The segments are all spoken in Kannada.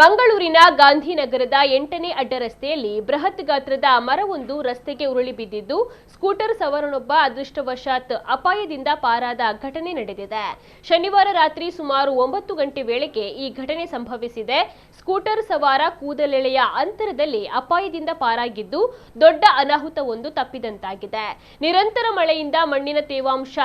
ಮಂಗಳೂರಿನ ಗಾಂಧಿನಗರದ 8ನೇ ಅಡ್ಡರಸ್ತೆಯಲ್ಲಿ ಬೃಹತ್ ಗಾತ್ರದ ಮರವೊಂದು ರಸ್ತೆಗೆ ಉರುಳಿ ಬಿದ್ದಿದ್ದು ಸ್ಕೂಟರ್ ಸವಾರನೊಬ್ಬ ಅದೃಷ್ಟವಶಾತ್ ಅಪಾಯದಿಂದ ಪಾರಾದ ಘಟನೆ ನಡೆದಿದೆ. ಶನಿವಾರ ರಾತ್ರಿ ಸುಮಾರು 9 ಗಂಟೆ ವೇಳೆಗೆ ಈ ಘಟನೆ ಸಂಭವಿಸಿದೆ. ಸ್ಕೂಟರ್ ಸವಾರ ಕೂದಲೆಳೆಯ ಅಂತರದಲ್ಲಿ ಅಪಾಯದಿಂದ ಪಾರಾಗಿದ್ದು ದೊಡ್ಡ ಅನಾಹುತವೊಂದು ತಪ್ಪಿದಂತಾಗಿದೆ. ನಿರಂತರ ಮಳೆಯಿಂದ ಮಣ್ಣಿನ ತೇವಾಂಶ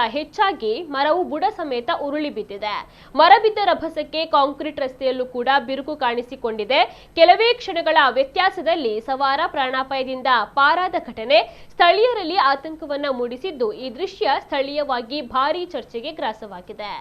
ಹೆಚ್ಚಾಗಿ ಮರವು ಬುಡ ಸಮೇತ ಉರುಳಿ ಬಿದ್ದಿದೆ. ಮರ ಬಿದ್ದ ರಭಸಕ್ಕೆ ಕಾಂಕ್ರೀಟ್ ರಸ್ತೆಯಲ್ಲೂ ಕೂಡ ಬಿರುಕು ಕಾಣಿಸಿಕೊಂಡಿದೆ. ಕೆಲವೇ ಕ್ಷಣಗಳ ವ್ಯತ್ಯಾಸದಲ್ಲಿ ಸವಾರ ಪ್ರಾಣಾಪಾಯದಿಂದ ಪಾರಾದ ಘಟನೆ ಸ್ಥಳೀಯರಲ್ಲಿ ಆತಂಕವನ್ನ ಮೂಡಿಸಿದ್ದು ಈ ದೃಶ್ಯ ಸ್ಥಳೀಯವಾಗಿ ಭಾರೀ ಚರ್ಚೆಗೆ ಗ್ರಾಸವಾಗಿದೆ.